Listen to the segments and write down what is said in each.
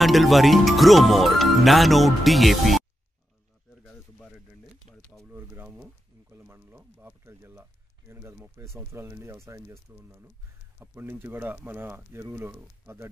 Andalvari Gromor Nano DAP. నా పేరు గదే సుబ్బారెడ్డి అండి. మాది పావులూరు గ్రామం, ఇంకొల్ల మండలం, బాపట్ల జిల్లా. నేను గత 30 సంవత్సరాల నుండి వ్యవసాయం చేస్తూ ఉన్నాను. అప్పటి నుంచి కూడా మన ఎరువులు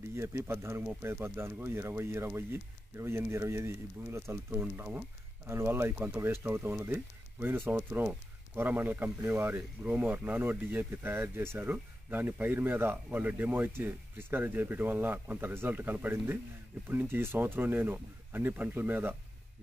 DAP 14, 35, 14, 20, 20, 28, 25 ఈ భూమిలో చల్లుతూ ఉంటాము. దానివల్ల ఇది కొంత వేస్ట్ అవుతూ ఉన్నది. పోయిన సంవత్సరం కోరమండల కంపెనీ వారి గ్రోమోర్ నానో DAP తయారు చేశారు. దాన్ని పైరు మీద వాళ్ళు డెమో ఇచ్చి పిచికారీ చేయడం వల్ల కొంత రిజల్ట్ కనపడింది. ఇప్పటి నుంచి ఈ సంవత్సరం నేను అన్ని పంటల మీద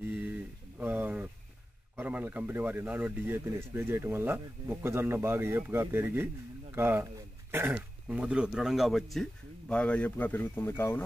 ఈ కోరమండల కంపెనీ వారి నానో DAPని స్ప్రే చేయడం వల్ల మొక్కజొన్న బాగా ఏపుగా పెరిగి మొదలు దృఢంగా వచ్చి బాగా ఏపుగా పెరుగుతుంది. కావున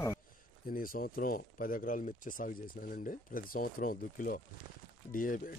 నేను ఈ సంవత్సరం 10 ఎకరాలు మిర్చి సాగు చేసినానండి. ప్రతి సంవత్సరం దుక్కిలో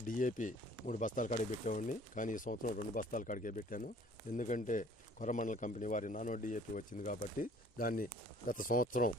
DAP 3 బస్తాల కాడికి పెట్టేవాడిని, కానీ ఈ సంవత్సరం 2 బస్తాల కాడికే పెట్టాను. ఎందుకంటే కోరమండల కంపెనీ వారి నానో DAP వచ్చింది కాబట్టి దాన్ని గత సంవత్సరం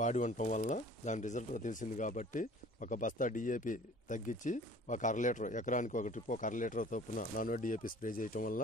వాడి ఉండటం వలన దాని రిజల్ట్ తెలిసింది కాబట్టి 1 బస్తా DAP తగ్గించి 1 అర లీటర్, ఎకరానికి 1 ట్రిప్ 1 అర లీటర్ చొప్పున నానో DAP స్ప్రే చేయటం వల్ల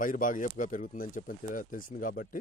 పైరు బాగా ఏపుగా పెరుగుతుందని చెప్పని తెలిసింది కాబట్టి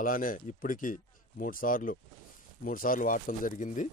అలానే ఇప్పటికీ 3 సార్లు వాడటం జరిగింది.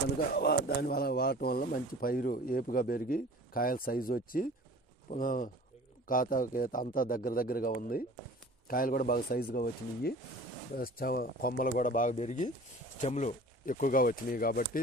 కనుక దానివల్ల వాడటం వల్ల మంచి పైరు ఏపుగా పెరిగి కాయల సైజు వచ్చి ఖాతాకి అంతా దగ్గరగా ఉంది. కాయలు కూడా బాగా సైజుగా వచ్చినాయి. కొమ్మలు కూడా బాగా పెరిగి చెమ్ములు ఎక్కువగా వచ్చినాయి. కాబట్టి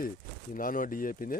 ఈ నానో DAPని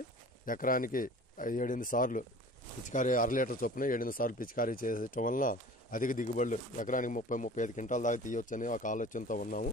ఎకరానికి 7-8 సార్లు పిచికారీ, 1 లీటర్ చొప్పున 7-8 సార్లు పిచికారీ చేయటం వల్ల అధిక దిగుబడులు ఎకరానికి 30-35 క్వింటాల దాకా తీయొచ్చని ఒక ఆలోచనతో ఉన్నాము.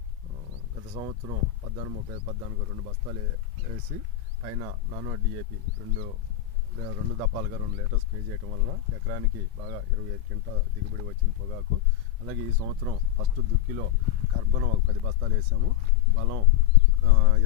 గత సంవత్సరం 14, 35, 14 2 బస్తాలు వేసి పైన నానో DAP 2 దప్పాలుగా 2 లీటర్ స్ప్రే చేయడం వలన ఎకరానికి బాగా 25 క్వింటాల దిగుబడి వచ్చింది పొగాకు. అలాగే ఈ సంవత్సరం ఫస్ట్ దుక్కిలో కర్బనం 10 బస్తాలు వేసాము. బలం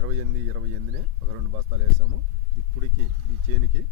28 ఒక 2 బస్తాలు వేసాము. ఇప్పటికి ఈ చేనికి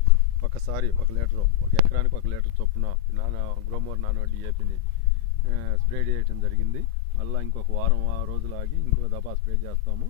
ఒకసారి 1 లీటర్, ఒక ఎకరానికి 1 లీటర్ చొప్పున గ్రోమోర్ నానో DAPని స్ప్రే చేయడం జరిగింది. మళ్ళీ ఇంకొక వారం రోజులు ఆగి ఇంకొక దఫా స్ప్రే చేస్తాము.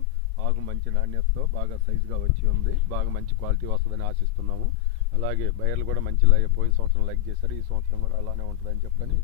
ఆకు మంచి నాణ్యతతో బాగా సైజుగా వచ్చి ఉంది. బాగా మంచి క్వాలిటీ వస్తుందని ఆశిస్తున్నాము. అలాగే బయర్లు కూడా మంచి పోయిన సంవత్సరం లైక్ చేశారు. ఈ సంవత్సరం కూడా అలానే ఉంటుందని చెప్పని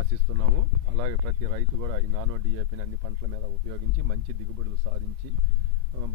ఆశిస్తున్నాము. అలాగే ప్రతి రైతు కూడా ఈ నానో DAPని అన్ని పంటల మీద ఉపయోగించి మంచి దిగుబడులు సాధించి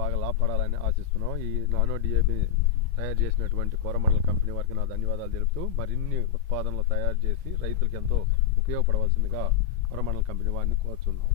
బాగా లాభపడాలని ఆశిస్తున్నాము. ఈ నానో DAP తయారు చేసినటువంటి కోరమండల కంపెనీ వారికి నా ధన్యవాదాలు తెలుపుతూ మరిన్ని ఉత్పాదనలు తయారు చేసి రైతులకు ఎంతో ఉపయోగపడవలసిందిగా కోరమండల కంపెనీ వారిని కోరుతున్నాము.